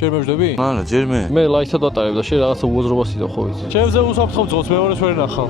ჯერ მევждები? არა, ჯერ მე. მე ლაიცად ვატარებ და შენ რაღაცა უაზრობას იდო ხო იცი. ჩემზე უსაფრთხო ძღოს მეორეს ვერ ნახავ.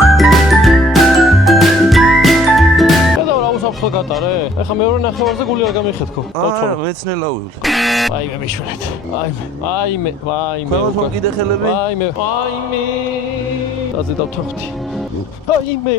უსაფრთხო გატარე? ეხა მეორე ნახევარზე გული არ გამიხეთქო. არა, მეცნელა ვივლი. ვაიმე მიშვრეთ. ვაიმე. ყველა კიდე ხელები? ვაიმე. რაზე დავთანხმდი? ვაიმე.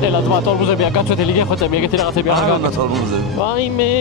ელად მათორმუზები აგაცვეთელი გეხოცები ეგეთი რაღაცები არ არა მათორმუზები. ვაიმე,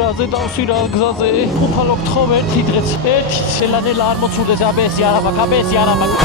რაზე დავსვი რა გზაზე? უფალო გთხოვ ერთი დღეც. ერთი ცელანელა არ მოცურდეს აბესი არა მაქვს, აბესი არა მაქვს.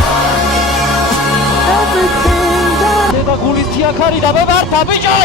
მე და გულის თიაქარი და მე ვარ ბიჭო.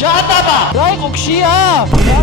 ჯატაბა. რა იყო ქშია?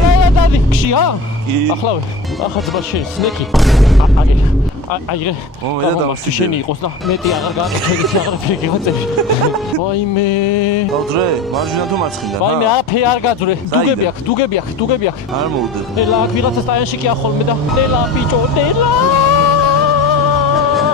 რა დადი ქშია? ახლავე. ახლა ძმა შენ სნეკი. აიღე. მე და დავსვი შენი იყოს და მეტი აღარ გააკეთე ისი აღარ გიღაწები. ვაიმე. დავძრე, მარჯვენა თუ მარცხნიდან? ვაიმე, არაფერი არ გაძვრე. დუგები აქვს. არ მოვდე. ნელა აქ ვიღაცა სტაიანში კი ახოლმე და ნელა ბიჭო, ნელა.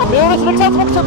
მეორე სნეკსაც მოგცემ.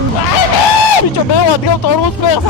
ბიჭო, მე ვადგავ თორმუზს ფეხს.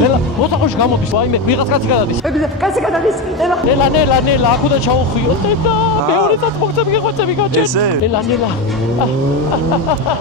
ნელა, მოსაყოში გამოდის. ვაიმე, ვიღაც კაცი გადადის. კაცი გადადის. ნელა, აქუდა ჩაუხვიო. ნელა, მეორესაც მოგცემ გეხვეწები გაჭერ. ნელა.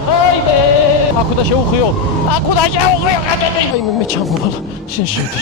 ვაიმე, აქუდა შეუხვიო. ვაიმე, მე ჩამოვალ. შენ შევდი.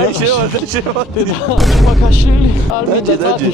აი შევადე. მაგაშილი. არ მინდა წადი.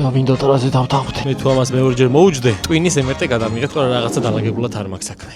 და მინდა ტრაზე დავთანხმდე. მე თუ ამას მეორჯერ მოუჯდე, ტვინის ემერტე გადამიღეთ, რომ რაღაცა დალაგებულად არ მაქვს საქმე.